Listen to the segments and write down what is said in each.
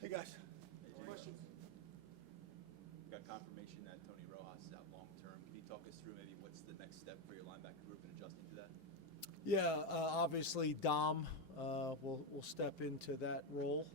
Hey guys. Questions? We got confirmation that Tony Rojas is out long term. Can you talk us through maybe what's the next step for your linebacker group and adjusting to that? Yeah, obviously Dom will step into that role,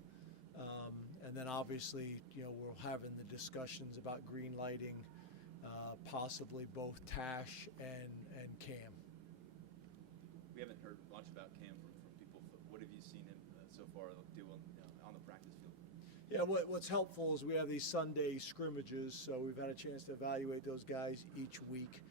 and then obviously we're having the discussions about green lighting, possibly both Tash and Cam. We haven't heard much about Cam from people. What have you seen him so far do on the practice field? Yeah, what's helpful is we have these Sunday scrimmages, so we've had a chance to evaluate those guys each week.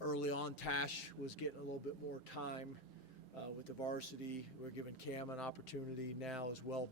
Early on, Tash was getting a little bit more time with the varsity. We're giving Cam an opportunity now as well,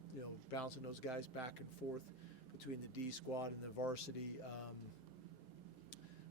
bouncing those guys back and forth between the D squad and the varsity.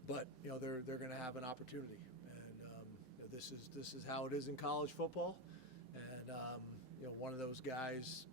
But they're going to have an opportunity, and this is how it is in college football. And one of those guys,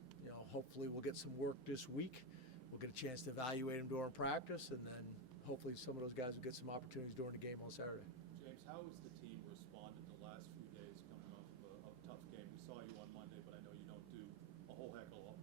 hopefully we'll get some work this week. We'll get a chance to evaluate him during practice, and then hopefully some of those guys will get some opportunities during the game on Saturday. James, how has the team responded the last few days coming off of a tough game? We saw you on Monday, but I know you don't do a whole heck of a lot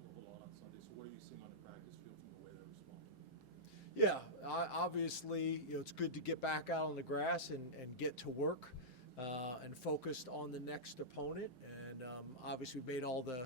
on Sunday. So what are you seeing on the practice field from the way they're responding? Yeah, obviously, it's good to get back out on the grass and get to work and focused on the next opponent. And obviously, we made all the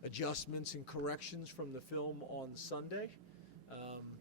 adjustments and corrections from the film on Sunday.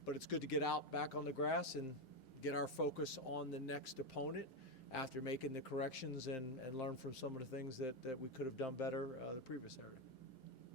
But it's good to get out back on the grass and get our focus on the next opponent after making the corrections and learn from some of the things that we could have done better the previous Saturday.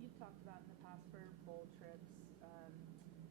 You've talked about in the past for bowl trips,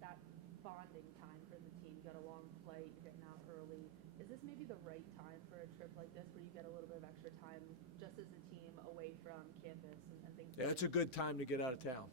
that bonding time for the team. You got a long flight, you're getting out early. Is this maybe the right time for a trip like this where you get a little bit of extra time just as a team away from campus and things? Yeah, it's a good time to get out of town,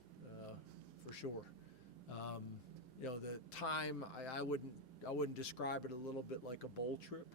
for sure. The time, I wouldn't describe it a little bit like a bowl trip,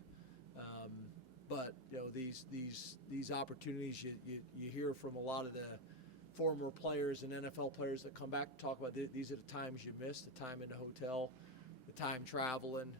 but these opportunities you hear from a lot of the former players and NFL players that come back to talk about these are the times you miss, the time in the hotel, the time traveling.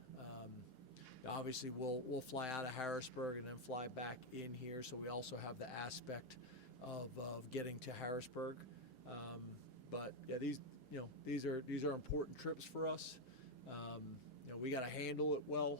Obviously, we'll fly out of Harrisburg and then fly back in here, so we also have the aspect of getting to Harrisburg. But yeah, these are important trips for us. We got to handle it well.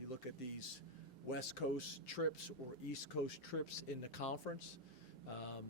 You look at these West Coast trips or East Coast trips in the conference.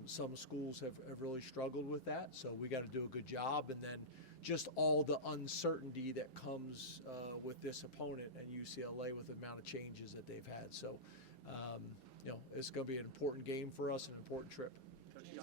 Some schools have really struggled with that, so we got to do a good job. And then just all the uncertainty that comes with this opponent and UCLA with the amount of changes that they've had. So, it's going to be an important game for us, an important trip. James,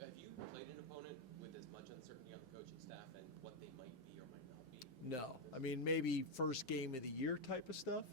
have you played an opponent with as much uncertainty on the coaching staff and what they might be or might not be? No. I mean, maybe first game of the year type of stuff.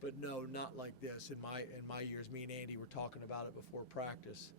But no, not like this. In my years, me and Andy were talking about it before practice.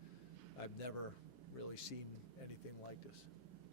I've never really seen anything like this.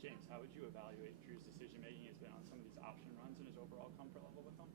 James, how would you evaluate Drew's decision-making? Has been on some of these option runs and his overall comfort level with them?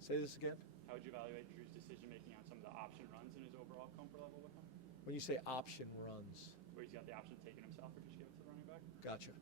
Say this again? How would you evaluate Drew's decision-making on some of the option runs and his overall comfort level with them? When you say option runs. Where he's got the option of taking himself or just give it to the running back? Gotcha.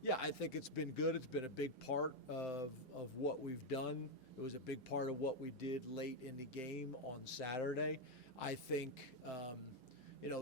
Yeah, I think it's been good. It's been a big part of what we've done. It was a big part of what we did late in the game on Saturday. I think,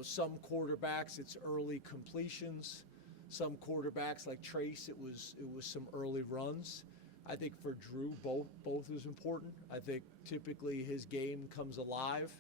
some quarterbacks, it's early completions. Some quarterbacks like Trace, it was some early runs. I think for Drew, both is important. I think typically his game comes alive.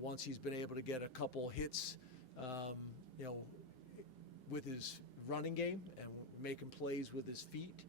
Once he's been able to get a couple hits, with his running game and making plays with his feet,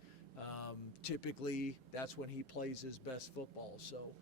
typically that's when he plays his best football. So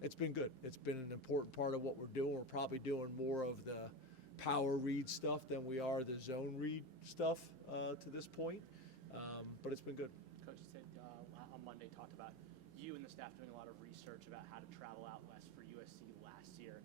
it's been good. It's been an important part of what we're doing. We're probably doing more of the power read stuff than we are the zone read stuff to this point, but it's been good. Coach said on Monday talked about you and the staff doing a lot of research about how to travel out west for USC last year.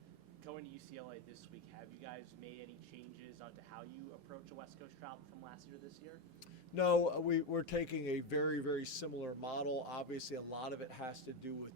Going to UCLA this week, have you guys made any changes onto how you approach a West Coast travel from last year to this year? No, we're taking a very, very similar model. Obviously, a lot of it has to do with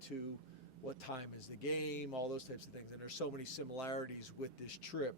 what time is the game, all those types of things. And there's so many similarities with this trip.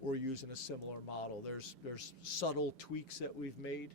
We're using a similar model. There's subtle tweaks that we've made,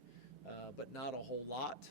but not a whole lot,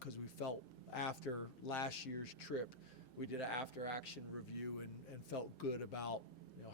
because we felt after last year's trip, we did an after-action review and felt good about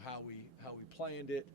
how we planned it.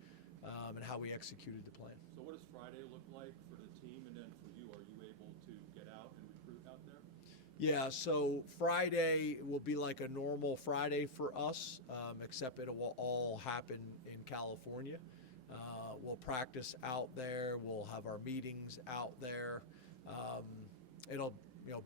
and how we executed the plan. So what does Friday look like for the team, and then for you? Are you able to get out and recruit out there? Yeah, so Friday will be like a normal Friday for us, except it will all happen in California. We'll practice out there. We'll have our meetings out there. It'll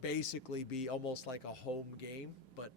basically be almost like a home game, but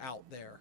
out there.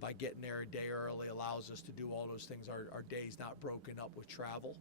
By getting there a day early allows us to do all those things. Our day's not broken up with travel.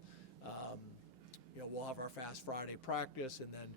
We'll have our Fast Friday practice, and then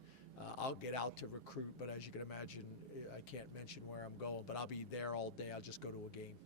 I'll get out to recruit. But as you can imagine, I can't mention where I'm going, but I'll be there all day. I'll just go to a game.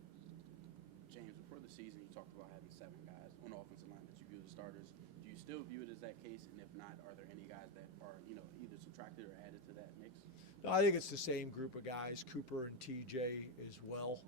James, before the season, you talked about having 7 guys on the offensive line that you view as starters. Do you still view it as that case? And if not, are there any guys that are either subtracted or added to that mix? No, I think it's the same group of guys, Cooper and TJ as well.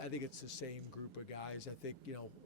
I think it's the same group of guys. I think,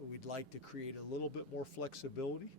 we'd like to create a little bit more flexibility,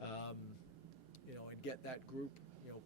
and get that group,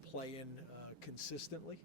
playing consistently.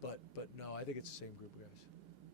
But no, I think it's the same group of guys.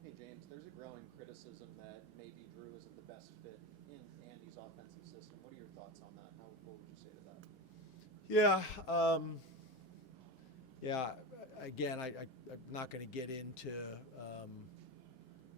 Hey, James, there's a growing criticism that maybe Drew isn't the best fit in Andy's offensive system. What are your thoughts on that? What would you say to that? Yeah, again, I'm not going to get into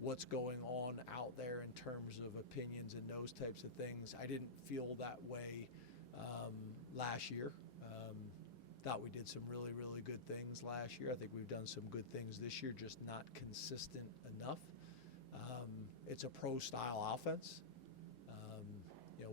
what's going on out there in terms of opinions and those types of things. I didn't feel that way last year. Thought we did some really, really good things last year. I think we've done some good things this year, just not consistent enough. It's a pro-style offense.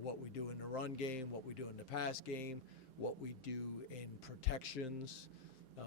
What we do in the run game, what we do in the pass game, what we do in protections,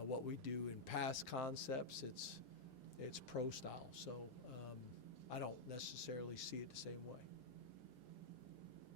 what we do in pass concepts, it's pro-style. So I don't necessarily see it the same way.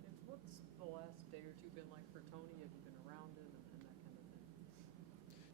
James, what's the last day or two been like for Tony? Have you been around him and that kind of thing?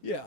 Yeah.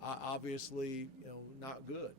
Obviously, not good.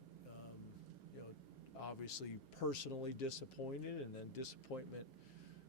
Obviously personally disappointed, and then disappointment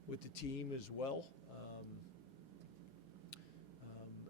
with the team as well.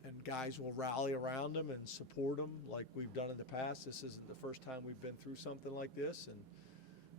And guys will rally around him and support him like we've done in the past. This isn't the first time we've been through something like this, and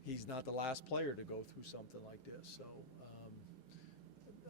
he's not the last player to go through something like this. So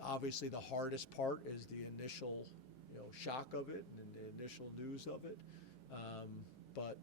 obviously the hardest part is the initial shock of it and the initial news of it. But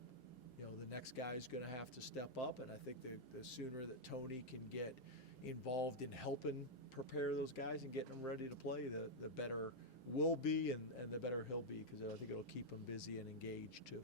the next guy is going to have to step up, and I think the sooner that Tony can get involved in helping prepare those guys and getting them ready to play, the better we'll be and the better he'll be, because I think it'll keep him busy and engaged too.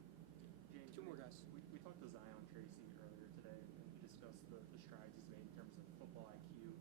James, 2 more guys. We talked to Zion Tracy earlier today, and he discussed the strides he's made in terms of football IQ,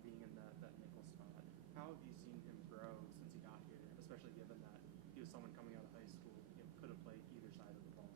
being in that nickel spot. How have you seen him grow since he got here, especially given that he was someone coming out of high school, could have played either side of the ball?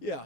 Yeah.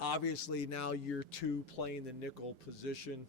Obviously now year 2 playing the nickel position.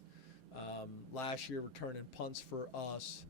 Last year returning punts for us.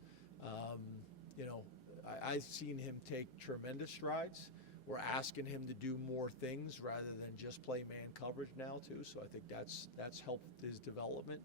I've seen him take tremendous strides. We're asking him to do more things rather than just play man coverage now too. So I think that's helped his development.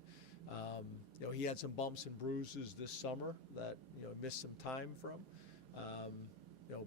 He had some bumps and bruises this summer that missed some time from.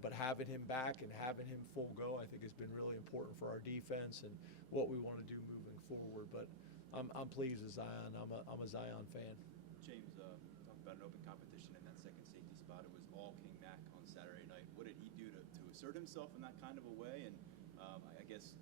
But having him back and having him full go, I think has been really important for our defense and what we want to do moving forward. But I'm pleased with Zion. I'm a Zion fan. James, talk about an open competition in that second safety spot. It was all King Mack on Saturday night. What did he do to assert himself in that kind of a way? And I guess,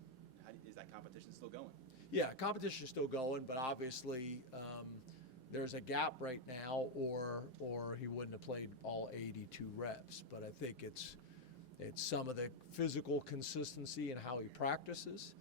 is that competition still going? Yeah, competition's still going, but obviously there's a gap right now, or he wouldn't have played all 82 reps. But I think it's some of the physical consistency and how he practices.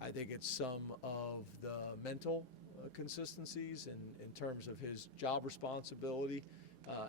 I think it's some of the mental consistencies in terms of his job responsibility,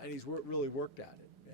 and he's really worked at it.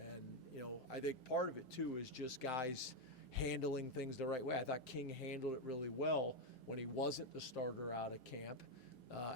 And I think part of it too is just guys handling things the right way. I thought King handled it really well when he wasn't the starter out of camp,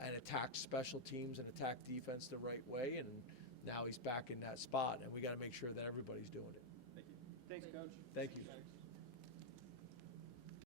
and attacked special teams and attacked defense the right way. And now he's back in that spot, and we got to make sure that everybody's doing it. Thank you. Thanks, Coach. Thank you.